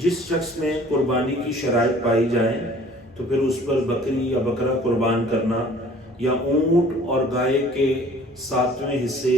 जिस शख्स में कुर्बानी की शराइत पाई जाए तो फिर उस पर बकरी या बकरा कुर्बान करना या ऊंट और गाय के 7वें हिस्से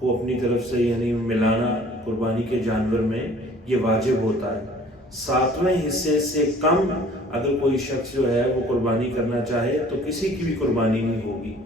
को अपनी तरफ से यानी मिलाना कुर्बानी के जानवर में ये वाजिब होता है। 7वें हिस्से से कम अगर कोई शख्स जो है वो कुर्बानी करना चाहे तो किसी की भी कुर्बानी नहीं होगी,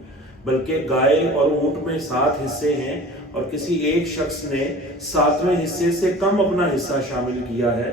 बल्कि गाय और ऊंट में 7 हिस्से हैं और किसी एक शख्स ने 7वें हिस्से से कम अपना हिस्सा शामिल किया है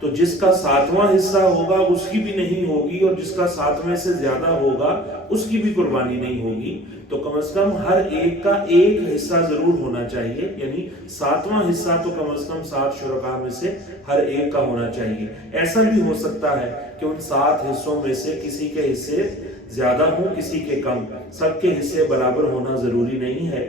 तो जिसका 7वां हिस्सा होगा उसकी भी नहीं होगी और जिसका 7वें से ज्यादा होगा उसकी भी कुर्बानी नहीं होगी। तो कम से कम हर एक का एक हिस्सा जरूर होना चाहिए, यानी 7वां हिस्सा तो कम से कम 7 शुरका में से हर एक का होना चाहिए। ऐसा भी हो सकता है कि उन 7 हिस्सों में से किसी के हिस्से ज्यादा हो किसी के कम, सबके हिस्से बराबर होना जरूरी नहीं है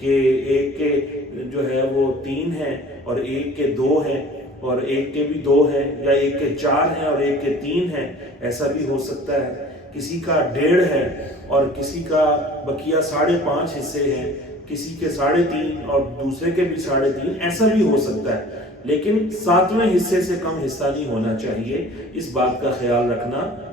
कि एक के जो है वो 3 हैं और एक के 2 हैं और एक के भी 2 हैं, या एक के 4 हैं और एक के 3 हैं। ऐसा भी हो सकता है। किसी का 1.5 है और किसी का बकिया 5.5 हिस्से हैं, किसी के 3.5 और दूसरे के भी 3.5, ऐसा भी हो सकता है। लेकिन 7वें हिस्से से कम हिस्सा नहीं होना चाहिए, इस बात का ख्याल रखना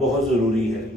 बहुत जरूरी है।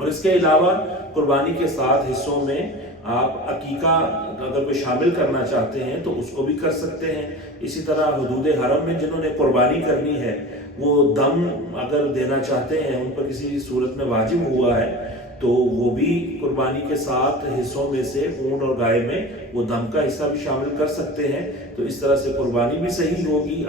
और इसके अलावा कुर्बानी के 7 हिस्सों में आप अकीका अगर कोई शामिल करना चाहते हैं तो उसको भी कर सकते हैं। इसी तरह हुदूद हरम में जिन्होंने कुर्बानी करनी है वो दम अगर देना चाहते हैं, उन पर किसी सूरत में वाजिब हुआ है तो वो भी कुर्बानी के 7 हिस्सों में से ऊंट और गाय में वो दम का हिस्सा भी शामिल कर सकते हैं। तो इस तरह से कुर्बानी भी सही होगी,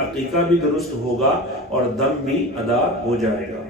अकीका भी दुरुस्त होगा और दम भी अदा हो जाएगा।